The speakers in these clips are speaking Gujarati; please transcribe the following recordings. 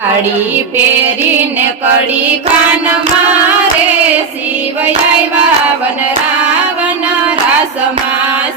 साड़ी पेरीने कड़ी कान मारे शिव आव्या वन रावण रासमा।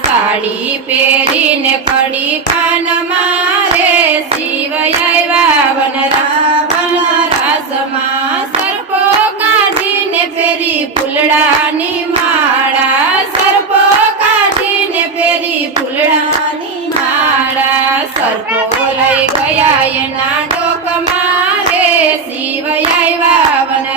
साड़ी पेरीने कड़ी कान मारे शिव आव्या वन रावण रासमा। सर्पो काढीने फेरी फूलडानी माळा। सर्पो काढीने फेरी फूलडानी माळा। सर्पो लई गया एना डोक मारे शिव आव्या वन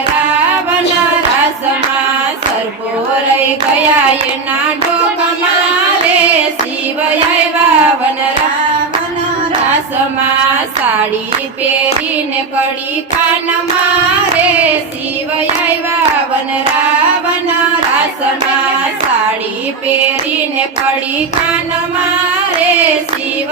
रावण रासमा। सर्पो लई गया एना डोक मारे शिव आव्या वन रावण रासमा। साड़ी पेरीने कड़ी कान मारे शिव आव्या वन रावण रासमा। साड़ी पेरीने कड़ी कान मारे शिव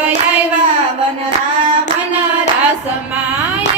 आव्या वन रावण रासमा।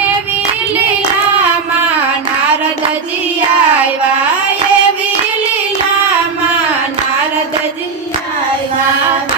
एवी लीलामां नारदजी आव्या। एवी लीलामां नारदजी आव्या।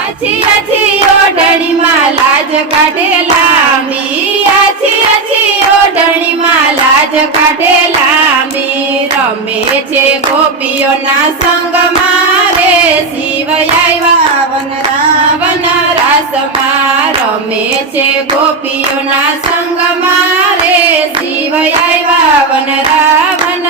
आછી આછી ઓઢણીમાં લાજ કાઢે લાંબી। આછી આછી ઓઢણીમાં લાજ કાઢે લાંબી। રમે છે ગોપીઓના સંગમાં રે શિવ આવ્યા વન રાવણ રાસમાં। રમે છે ગોપીઓના સંગમાં રે શિવ આવ્યા વન રાવણ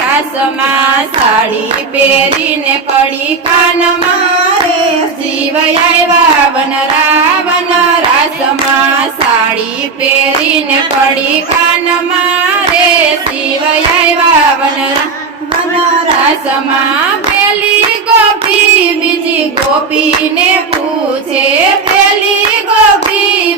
રાસમાં। સાડી પહેરીને કડી કાનમાં રે શિવ આવ્યા વન રાવણ રાસમાં। સાડી પહેરીને કડી કાનમાં રે શિવ આવ્યા વન રાવણ રાસમાં। પેલી ગોપી બીજી ગોપીને પૂછે। પેલી ગોપી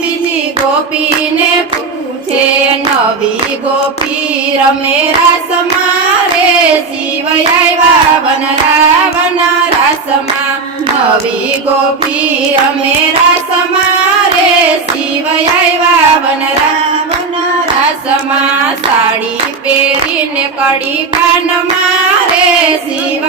બીજી ગોપીને પૂછે। નવી ગોપી રમે રાસમાં રે શિવ આવ્યા વન રાવણ રાસમાં। નવી ગોપી રમે રાસમાં રે શિવ આવ્યા વન રાવણ રાસમાં। સાડી પહેરીને કડી કાનમાં રે શિવ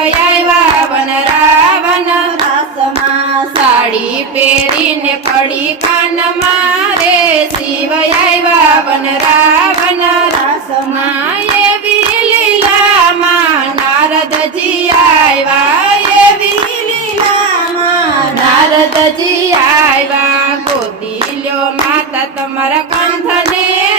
આવ્યા વન રાવણ રાસમાં। સાડી પહેરીને કડી કાનમાં રે શિવ આવ્યા વન રાવણ રાસમાં। એવી લીલામાં નારદજી આવ્યા। એવી લીલામાં નારદજી આવ્યા। ગોતી લ્યો માતા તમારા કંઠને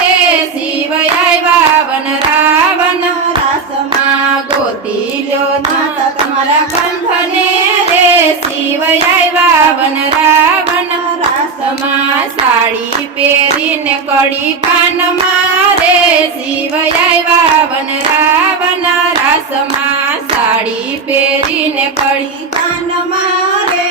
રે શિવ આવ્યા વન રાવણ રાસમાં। ગોતી લ્યો માતા તમારા કંઠને રે શિવ આવ્યા વન રાવણ રાસમાં। સાડી પહેરીને કડી કાનમાં રે શિવ આવ્યા વન રાવણ રાસમાં। સાડી પહેરીને કડી કાનમાં રે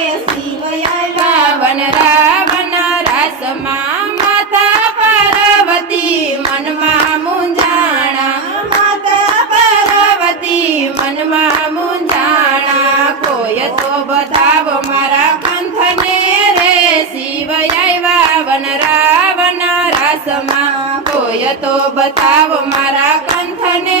શિવ આવ્યા વન રાવણ રાસમાં। માતા પાર્વતી મનમાં મૂંઝાણા। માતા પાર્વતી મનમાં મૂંઝાણા। કોઈ તો બતાવો મારા કંઠને રે શિવ આવ્યા વન રાવણ રાસમાં। કોઈ તો બતાવો મારા કંઠને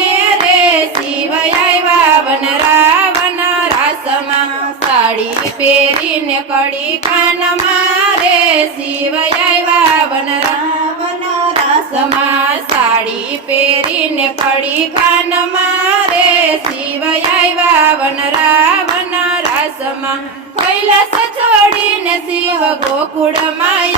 રે શિવ આવ્યા વન રાવણ રાસમાં। સાડી પહેરીને કડી કાનમાં રે શિવ આવ્યા વન રાવણ રાસમાં। સાડી પહેરીને કડી કાનમાં રે શિવ આવ્યા વન રાવણ રાસમાં। કૈલાસ છોડીને શિવ ગોકુળમાં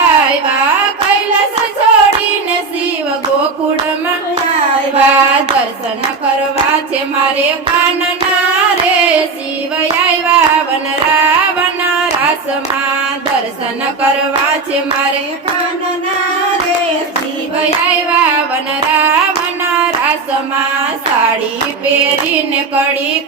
આવ્યા। કૈલાસ છોડીને શિવ ગોકુળમાં આવ્યા। દર્શન કરવા છે મારે કાનના રે શિવ આવ્યા વન રાવણ રાસમાં। દર્શન કરવા છે મારે કાનના રે શિવ આવ્યા વન રાવણ રાસમાં। સાડી પહેરીને કડી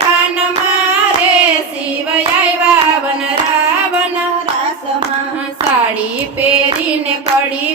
કાનમાં રે શિવ આવ્યા વન રાવણ રાસમાં। સાડી પહેરીને કડી